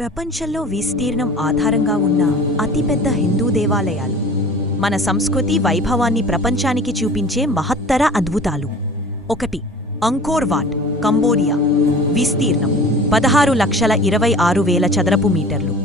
ప్రపంచంలో విస్తీర్ణం ఆధారంగా ఉన్న అతిపెద్ద హిందూ దేవాలయాలు మన సంస్కృతి వైభవాన్ని ప్రపంచానికి చూపించే మహత్తర అద్భుతాలు. 1. Angkor what, Cambodia. విస్తీర్ణం 16,26,000 చదరపు మీటర్లు.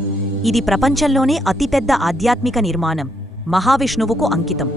ఇది ప్రపంచంలోనే అతిపెద్ద ఆధ్యాత్మిక నిర్మాణం, మహావిష్ణువుకు అంకితం.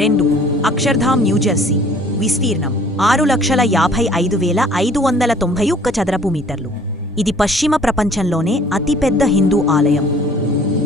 2. అక్షర్ధామ్, న్యూజెర్సీ. విస్తీర్ణం 6,55,591 చదరపు మీటర్లు. ఇది పశ్చిమ ప్రపంచంలోనే అతిపెద్ద హిందూ ఆలయం. 3.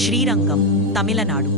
శ్రీరంగం, తమిళనాడు.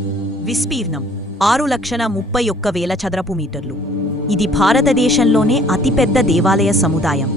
విస్తీర్ణం 6,31,000 చదరపు మీటర్లు. ఇది భారతదేశంలోనే అతిపెద్ద దేవాలయ సముదాయం.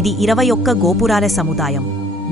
ఇది 21 గోపురాల సముదాయం.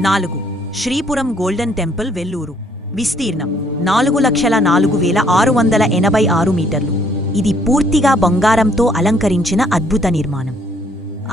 4. Sripuram golden temple, Vellore. విస్తీర్ణం 4,04,686 మీటర్లు. ఇది పూర్తిగా బంగారంతో అలంకరించిన అద్భుత నిర్మాణం.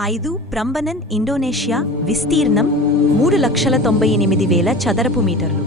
5. Prambanan, Indonesia. విస్తీర్ణం 3,98,000 చదరపు మీటర్లు.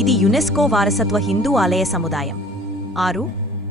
ఇది యునెస్కో వారసత్వ హిందూ ఆలయ సముదాయం. 6.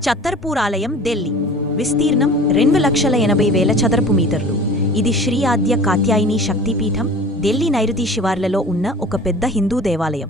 ఛత్తర్పూర్ ఆలయం, ఢిల్లీ. విస్తీర్ణం 2,80,000 చదరపు మీటర్లు. ఇది శ్రీ ఆద్య కాత్యాయిని శక్తిపీఠం, ఢిల్లీ నైరుతి శివార్లలో ఉన్న ఒక పెద్ద హిందూ దేవాలయం.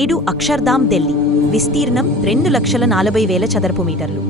7. అక్షర్ధామ్, ఢిల్లీ. విస్తీర్ణం 2,40,000 చదరపు మీటర్లు.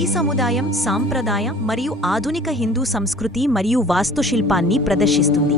ఈ సముదాయం సాంప్రదాయ మరియు ఆధునిక హిందూ సంస్కృతి మరియు వాస్తుశిల్పాన్ని ప్రదర్శిస్తుంది.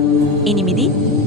8.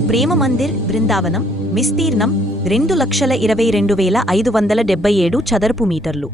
ప్రేమ మందిర్, బృందావనం. విస్తీర్ణం 2,22,577 చదరపు మీటర్లు.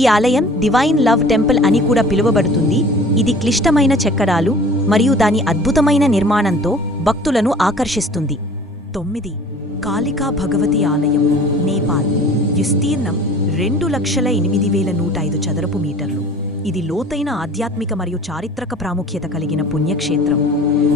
ఈ ఆలయం డివైన్ లవ్ టెంపుల్ అని కూడా పిలువబడుతుంది. ఇది క్లిష్టమైన చెక్కడాలు మరియు దాని అద్భుతమైన నిర్మాణంతో భక్తులను ఆకర్షిస్తుంది. 9. కాళికా భగవతి ఆలయం, నేపాల్. విస్తీర్ణం 2,08,105 చదరపు మీటర్లు. ఇది లోతైన ఆధ్యాత్మిక మరియు చారిత్రక ప్రాముఖ్యత కలిగిన పుణ్యక్షేత్రం.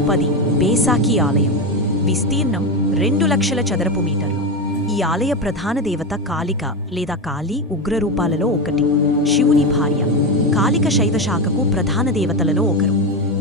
10. బేసాకి ఆలయం. విస్తీర్ణం 2,00,000 చదరపు మీటర్లు. ఈ ఆలయ ప్రధాన దేవత కాళిక లేదా కాళీ ఉగ్రరూపాలలో ఒకటి, శివుని భార్య. కాళిక శైవశాఖకు ప్రధాన దేవతలలో ఒకరు.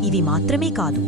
ఇవి మాత్రమే కాదు,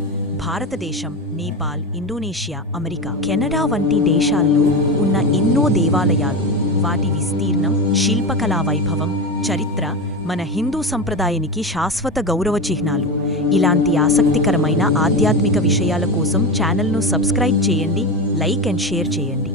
భారతదేశం, నేపాల్, ఇండోనేషియా, అమెరికా, కెనడా వంటి దేశాల్లో ఉన్న ఎన్నో దేవాలయాలు, వాటి విస్తీర్ణం, శిల్పకళా వైభవం, చరిత్ర మన హిందూ సంప్రదాయానికి శాశ్వత గౌరవ చిహ్నాలు. ఇలాంటి ఆసక్తికరమైన ఆధ్యాత్మిక విషయాల కోసం ఛానల్ను సబ్స్క్రైబ్ చేయండి, లైక్ అండ్ షేర్ చేయండి.